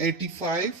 85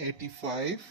85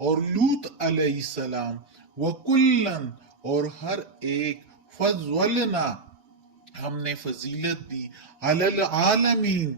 اور لوط علیہ السلام، وکلن اور ہر ایک، فضلنا ہم نے فضیلت دی، علی العالمین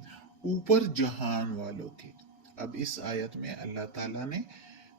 اوپر جہان والوں کے۔ اب اس آیت میں اللہ تعالیٰ نے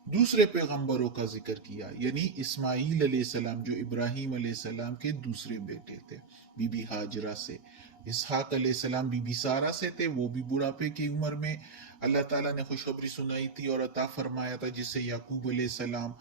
دوسرے پیغمبروں کا ذکر کیا، یعنی اسماعیل علیہ السلام جو ابراہیم علیہ السلام کے دوسرے بیٹے تھے بی بی ہاجرہ سے، اسحاق علیہ السلام بی بی سارہ سے تھے، وہ بھی بڑھاپے کی عمر میں اللہ تعالیٰ نے خوشخبری سنائی تھی اور عطا فرمایا تھا، جس سے یعقوب علیہ السلام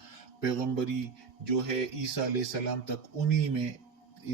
پیغمبری جو ہے عیسیٰ علیہ السلام تک انہی میں،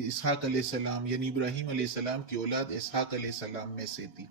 اسحاق علیہ السلام یعنی ابراہیم علیہ السلام کی اولاد اسحاق علیہ السلام میں سے تھی۔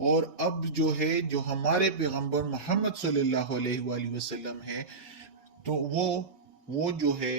اور اب جو ہے جو ہمارے پیغمبر محمد صلی اللہ علیہ وآلہ وسلم ہے، تو وہ جو ہے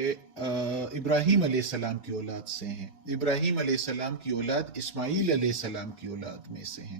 ابراہیم علیہ السلام کی اولاد سے ہیں، ابراہیم علیہ السلام کی اولاد اسماعیل علیہ السلام کی اولاد میں سے ہیں،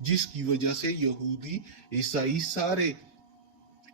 جس کی وجہ سے یہودی عیسائی سارے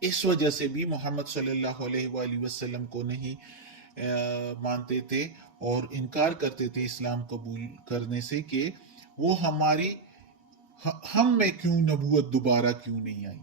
اس وجہ سے بھی محمد صلی اللہ علیہ وآلہ وسلم کو نہیں مانتے تھے اور انکار کرتے تھے اسلام قبول کرنے سے، کہ وہ ہم میں کیوں نبوت دوبارہ کیوں نہیں آئی،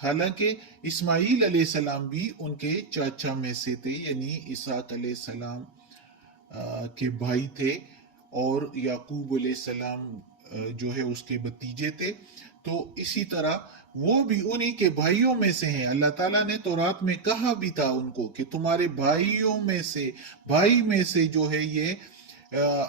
حالانکہ اسماعیل علیہ السلام بھی ان کے چاچا میں سے تھے، یعنی اسحاق علیہ السلام کے بھائی تھے، اور یعقوب علیہ السلام جو ہے اس کے بھتیجے تھے، تو اسی طرح وہ بھی انہی کے بھائیوں میں سے ہیں۔ اللہ تعالیٰ نے تورات میں کہا بھی تھا ان کو کہ تمہارے بھائیوں میں سے، بھائی میں سے جو ہے یہ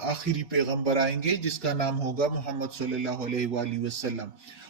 آخری پیغمبر آئیں گے جس کا نام ہوگا محمد صلی اللہ علیہ وآلہ وسلم،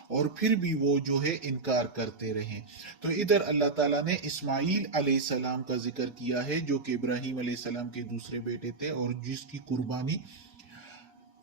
اور پھر بھی وہ جو ہے انکار کرتے رہے۔ تو ادھر اللہ تعالیٰ نے اسماعیل علیہ السلام کا ذکر کیا ہے جو کہ ابراہیم علیہ السلام کے دوسرے بیٹے تھے، اور جس کی قربانی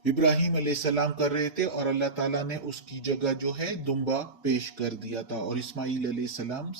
ابراہیم علیہ السلام کر رہے تھے، اور اللہ تعالیٰ نے اس کی جگہ جو ہے دمبا پیش کر دیا تھا، اور اسماعیل علیہ السلام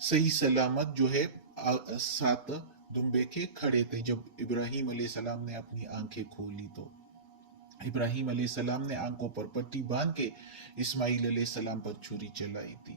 صحیح سلامت جو ہے ساتھ دمبے کے کھڑے تھے۔ جب ابراہیم علیہ السلام نے اپنی آنکھیں کھولی تو ابراہیم علیہ السلام نے آنکھوں پر پٹی باندھ کے اسماعیل علیہ السلام پر چھری چلائی تھی،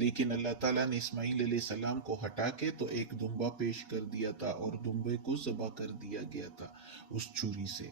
لیکن اللہ تعالیٰ نے اسماعیل علیہ السلام کو ہٹا کے تو ایک دمبا پیش کر دیا تھا، اور دمبے کو ذبح کر دیا گیا تھا اس چھری سے۔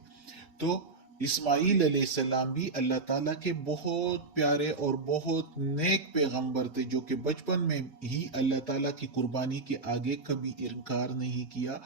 تو اسماعیل علیہ السلام بھی اللہ تعالیٰ کے بہت پیارے اور بہت نیک پیغمبر تھے، جو کہ بچپن میں ہی اللہ تعالیٰ کی قربانی کے آگے کبھی انکار نہیں کیا،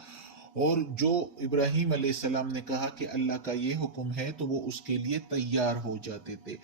اور جو ابراہیم علیہ السلام نے کہا کہ اللہ کا یہ حکم ہے تو وہ اس کے لیے تیار ہو جاتے تھے۔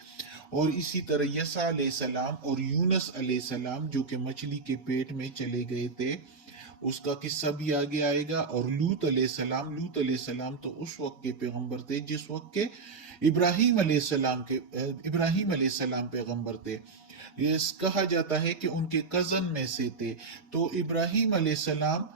اور اسی طرح یسع علیہ السلام اور یونس علیہ السلام جو کہ مچھلی کے پیٹ میں چلے گئے تھے، اس کا قصہ بھی آگے آئے گا، اور لوط علیہ السلام تو اس وقت کے پیغمبر تھے جس وقت کے ابراہیم علیہ السلام پیغمبر تھے۔ یہ کہا جاتا ہے کہ ان کے کزن میں سے تھے۔ تو ابراہیم علیہ السلام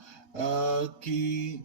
کی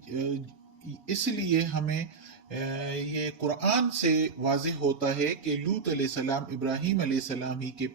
اس لیے ہمیں یہ قرآن سے واضح ہوتا ہے کہ لوط علیہ السلام ابراہیم علیہ السلام ہی کے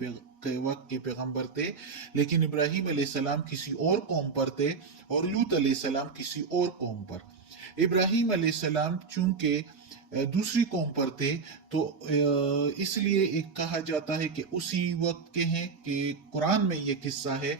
وقت کے پیغمبر تھے، لیکن ابراہیم علیہ السلام کسی اور قوم پر تھے اور لوط علیہ السلام کسی اور قوم پر۔ ابراہیم علیہ السلام چونکہ دوسری قوم پر تھے تو اس لیے ایک کہا جاتا ہے کہ اسی وقت کے ہیں، کہ قرآن میں یہ قصہ ہے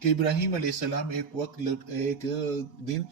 کہ ابراہیم علیہ السلام ایک دن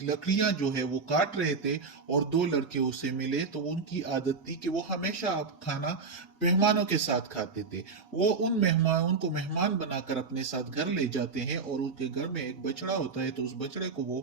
لکڑیاں جو ہے وہ کاٹ رہے تھے، اور دو لڑکے اسے ملے، تو ان کی عادت تھی کہ وہ ہمیشہ کھانا مہمانوں کے ساتھ کھاتے تھے۔ وہ ان کو مہمان بنا کر اپنے ساتھ گھر لے جاتے ہیں، اور ان کے گھر میں ایک بچڑا ہوتا ہے تو اس بچڑے کو وہ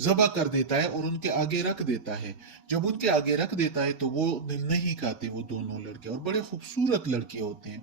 ذبح کر دیتا ہے اور ان کے آگے رکھ دیتا ہے۔ جب ان کے آگے رکھ دیتا ہے تو وہ نہیں کھاتے، وہ دونوں لڑکے، اور بڑے خوبصورت لڑکے ہوتے ہیں،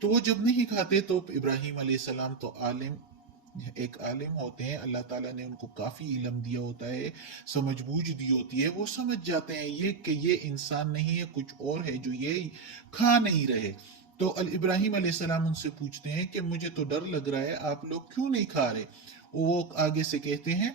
تو وہ جب نہیں کھاتے تو ابراہیم علیہ السلام تو ایک عالم ہوتے ہیں، اللہ تعالیٰ نے ان کو کافی علم دیا ہوتا ہے، سمجھ بوجھ دی ہوتی ہے، وہ سمجھ جاتے ہیں کہ یہ انسان نہیں ہے، کچھ اور ہے جو یہ کھا نہیں رہے۔ تو ابراہیم علیہ السلام ان سے پوچھتے ہیں کہ مجھے تو ڈر لگ رہا ہے، آپ لوگ کیوں نہیں کھا رہے؟ وہ آگے سے کہتے ہیں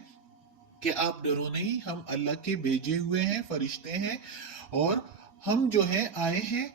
کہ آپ ڈرو نہیں، ہم اللہ کے بھیجے ہوئے ہیں، فرشتے ہیں، اور ہم جو ہے آئے ہیں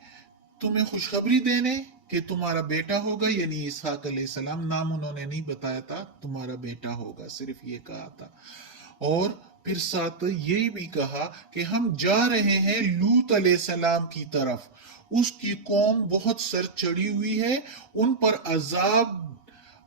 تمہیں خوشخبری دینے کہ تمہارا بیٹا ہوگا، یعنی اسحاق علیہ السلام، نام انہوں نے نہیں بتایا تھا، تمہارا بیٹا ہوگا، صرف یہ کہا تھا۔ اور پھر ساتھ یہ بھی کہا کہ ہم جا رہے ہیں لوط علیہ السلام کی طرف، اس کی قوم بہت سر چڑھی ہوئی ہے، ان پر عذاب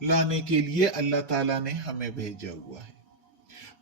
لانے کے لیے اللہ تعالیٰ نے ہمیں بھیجا ہوا ہے۔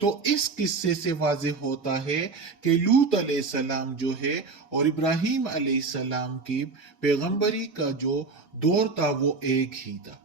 تو اس قصے سے واضح ہوتا ہے کہ لوط علیہ السلام جو ہے اور ابراہیم علیہ السلام کی پیغمبری کا جو دور تھا وہ ایک ہی تھا۔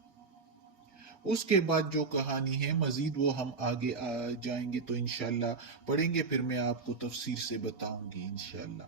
اس کے بعد جو کہانی ہے مزید وہ ہم آگے جائیں گے تو انشاءاللہ پڑھیں گے، پھر میں آپ کو تفسیر سے بتاؤں گی انشاءاللہ۔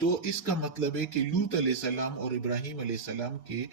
تو اس کا مطلب ہے کہ لوط علیہ السلام اور ابراہیم علیہ السلام کی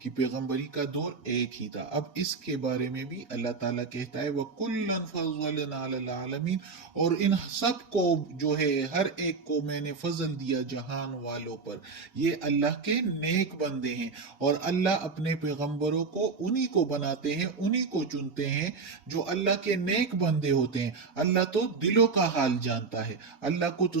پیغمبری کا دور ایک ہی تھا۔ اب اس کے بارے میں بھی اللہ تعالیٰ کہتا ہے وَكُلًّا فَضَّلْنَا عَلَى الْعَالَمِينَ، اور ان سب کو جو ہے ہر ایک کو میں نے فضل دیا جہان والوں پر۔ یہ اللہ کے نیک بندے ہیں، اور اللہ اپنے پیغمبروں کو انہی کو بناتے ہیں، انہی کو چنتے ہیں جو اللہ کے نیک بندے ہوتے ہیں۔ اللہ تو دلوں کا حال جانتا ہے، اللہ کو تو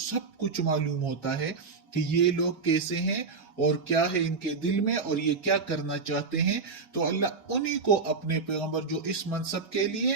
سب کچھ معلوم ہوتا ہے کہ یہ لوگ کیسے ہیں اور کیا ہے ان کے دل میں اور یہ کیا کرنا چاہتے ہیں۔ تو اللہ انہی کو اپنے پیغمبر جو اس منصب کے لیے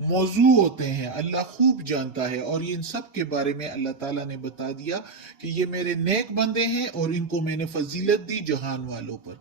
موضوع ہوتے ہیں اللہ خوب جانتا ہے، اور ان سب کے بارے میں اللہ تعالیٰ نے بتا دیا کہ یہ میرے نیک بندے ہیں اور ان کو میں نے فضیلت دی جہان والوں پر۔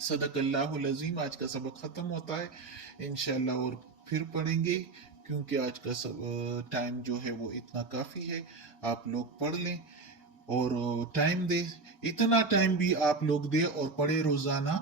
صدق اللہ العظیم۔ آج کا سبق ختم ہوتا ہے انشاءاللہ، اور پھر پڑھیں گے کیونکہ آج کا ٹائم جو ہے وہ اتنا کافی ہے۔ آپ لوگ پڑھ لیں اور ٹائم دے، اتنا ٹائم بھی آپ لوگ دے اور پڑھے روزانہ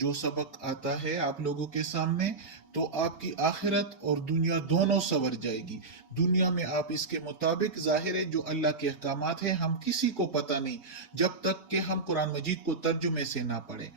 جو سبق آتا ہے آپ لوگوں کے سامنے، تو آپ کی آخرت اور دنیا دونوں سنور جائے گی۔ دنیا میں آپ اس کے مطابق، ظاہر ہے جو اللہ کے احکامات ہیں ہم کسی کو پتہ نہیں جب تک کہ ہم قرآن مجید کو ترجمے سے نہ پڑھیں،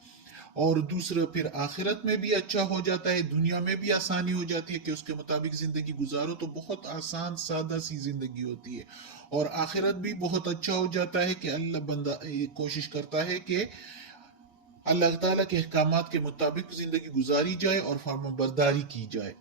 اور دوسرا پھر آخرت میں بھی اچھا ہو جاتا ہے، دنیا میں بھی آسانی ہو جاتی ہے کہ اس کے مطابق زندگی گزارو تو بہت آسان سادہ سی زندگی ہوتی ہے، اور آخرت بھی بہت اچھا ہو جاتا ہے کہ اللہ بندہ کوشش کرتا ہے کہ اللہ تعالیٰ کے احکامات کے مطابق زندگی گزاری جائے اور فرمان برداری کی جائے،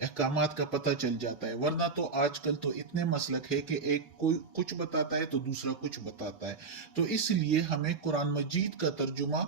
احکامات کا پتہ چل جاتا ہے۔ ورنہ تو آج کل تو اتنے مسلک ہے کہ ایک کوئی کچھ بتاتا ہے تو دوسرا کچھ بتاتا ہے، تو اس لیے ہمیں قرآن مجید کا ترجمہ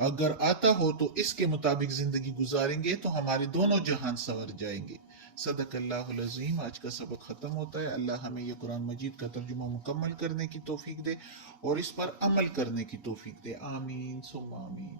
اگر آتا ہو تو اس کے مطابق زندگی گزاریں گے تو ہمارے دونوں جہان سنور جائیں گے۔ صدق اللہ العظیم۔ آج کا سبق ختم ہوتا ہے۔ اللہ ہمیں یہ قرآن مجید کا ترجمہ مکمل کرنے کی توفیق دے اور اس پر عمل کرنے کی توفیق دے، آمین ثم آمین۔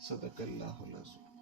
صدق اللہ العظیم۔